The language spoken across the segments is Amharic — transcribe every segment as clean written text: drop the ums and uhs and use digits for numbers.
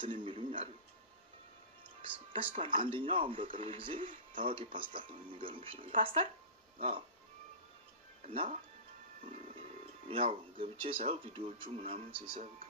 እንትን የሚሉኝ አሉ በስቷል አንደኛው አሁን በቅርብ ጊዜ ታዋቂ ፓስተር ነው የሚገርምሽ ነው ፓስተር አዎ እና ያው ገብቼ ሳይው ቪዲዮዎቹ ምናምን ሲሰብክ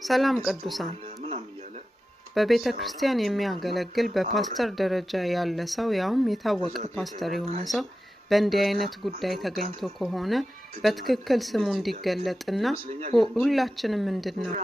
ሰላም ቅዱሳን ምናምን ይያለ በቤተ ክርስቲያን የሚያገለግል በፓስተር ደረጃ ያለ ሰው ያውም የታወቀ ፓስተር የሆነ ሰው በእንዲህ አይነት ጉዳይ ተገኝቶ ከሆነ በትክክል ስሙ እንዲገለጥና ሁላችንም እንድናው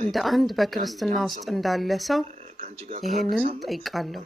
እንደ አንድ በክርስትና ውስጥ እንዳለ ሰው ይሄንን ጠይቃለሁ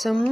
ስሙ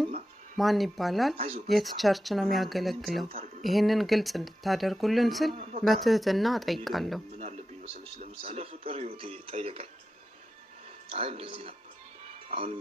ማን ይባላል የት ቸርች ነው የሚያገለግለው ይሄንን ግልጽ እንድታደርጉልን ስል በትህትና ጠይቃለሁ ምን አለብኝ መሰለሽ ለምሳሌ ፍቅር ህይወቴ ጠየቀኝ አይ እንደዚህ ነበር አሁን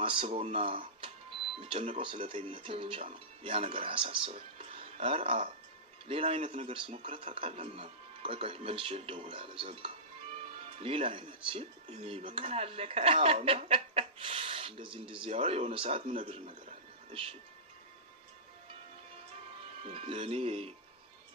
ማስበውና የሚጨነቀው ስለ ጤንነቴ ብቻ ነው ያ ነገር አያሳስበኝ አረ ሌላ አይነት ነገር ስሞክረ ታውቃለህ እና ቆይ መልሼ ልደውላለሁ ዘጋ ሌላ አይነት ሲል እኔ በቃ አዎ እንደዚህ ያው የሆነ ሰዓት ምን ነገር አለ እሺ እኔ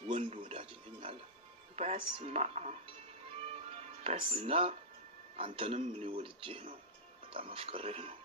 ወንድ ወዳጅ ነኝ አለ በስማ እና አንተንም ምን ወድጄ ነው በጣም አፍቅሬህ ነው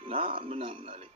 እና ምናምን አለኝ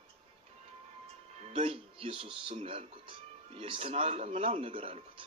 በኢየሱስ ስም ነው ያልኩት ኢየሱስ አለ ምናምን ነገር አልኩት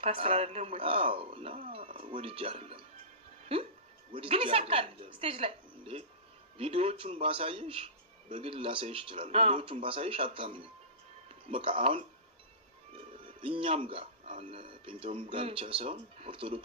ፓስተር አይደለም ወይ አዎ እና ወድጄ አይደለም ግን ይሰካል ስቴጅ ላይ እንዴ ቪዲዮዎቹን ባሳይሽ በግል ላሳይሽ ይችላል ቪዲዮዎቹን ባሳይሽ አታምኝ በቃ አሁን እኛም ጋር አሁን ጴንጤውም ጋር ብቻ ሳይሆን ኦርቶዶክስ